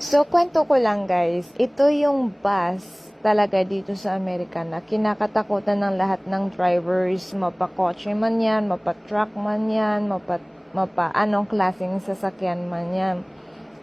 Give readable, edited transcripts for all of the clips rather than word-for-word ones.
So, kwento ko lang guys, ito yung bus talaga dito sa Amerika na kinakatakutan ng lahat ng drivers, mapakotse man yan, mapa-truck man yan, mapa anong klaseng sasakyan man yan.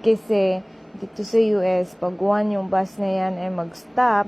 Kasi dito sa US, pag one yung bus na yan ay mag-stop,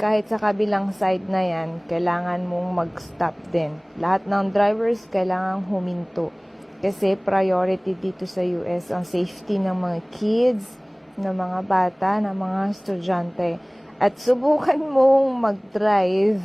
kahit sa kabilang side na yan, kailangan mong mag-stop din. Lahat ng drivers kailangan huminto. Kasi priority dito sa US ang safety ng mga kids, ng mga bata, ng mga estudyante. At subukan mong mag-drive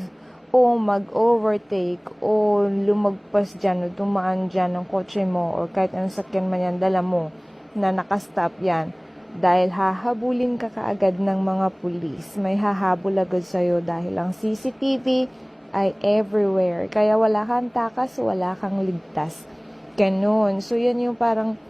o mag-overtake o lumagpas dyan o dumaan dyan ng kotse mo o kahit anong sakyan man yan dala mo na nakastop yan. Dahil hahabulin ka kaagad ng mga pulis. May hahabol agad sa'yo dahil ang CCTV ay everywhere. Kaya wala kang takas, wala kang ligtas. Ganun. So, yan yung parang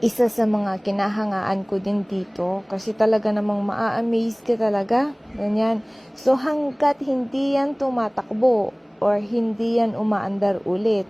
isa sa mga kinahangaan ko din dito. Kasi talaga namang maa-amaze ka talaga. Ganyan. So, hanggat hindi yan tumatakbo or hindi yan umaandar ulit,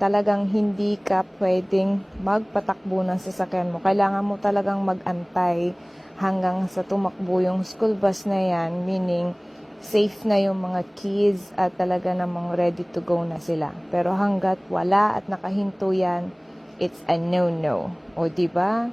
talagang hindi ka pwedeng magpatakbo ng sasakyan mo. Kailangan mo talagang mag-antay hanggang sa tumakbo yung school bus na yan, meaning safe na yung mga kids at talaga namang ready to go na sila. Pero hanggat wala at nakahinto yan, it's a no-no. O, diba?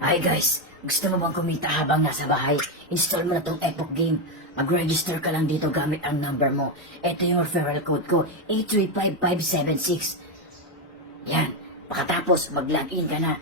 Hi guys, gusto mo bang kumita habang nasa bahay? Install mo na tong Epoch Game. Mag-register ka lang dito gamit ang number mo. Ito yung referral code ko, 835576. Yan, pagkatapos mag-login ka na.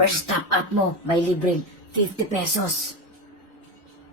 First top up mo, may libreng 50 pesos.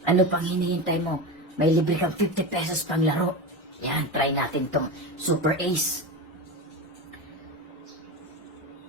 Ano pang hinihintay mo? May libre kang 50 pesos pang laro. Yan, try natin tong Super Ace.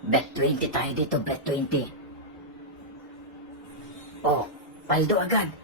Bet 20 tayo dito, bet 20. Oh, paldo agad.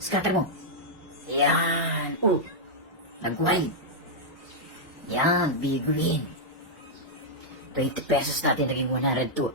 Scatter mo. Yan. Oh, nag-wild. Yan, big green. 20 pesos natin, naging 102.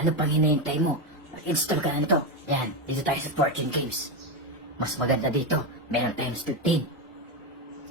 Ano pang hinihintay mo? Mag-install ka na nito. Yan, dito tayo sa Fortune Games. Mas maganda dito, meron times 15.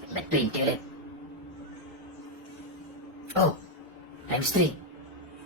Bet 20 ulit. Oh, times 3.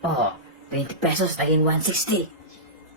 Oh, 20 pesos, naging 160.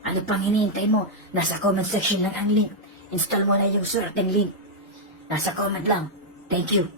Ano pang hinihintay mo? Nasa comment section lang ang link. Install mo na yung swerteng link. Nasa comment lang. Thank you.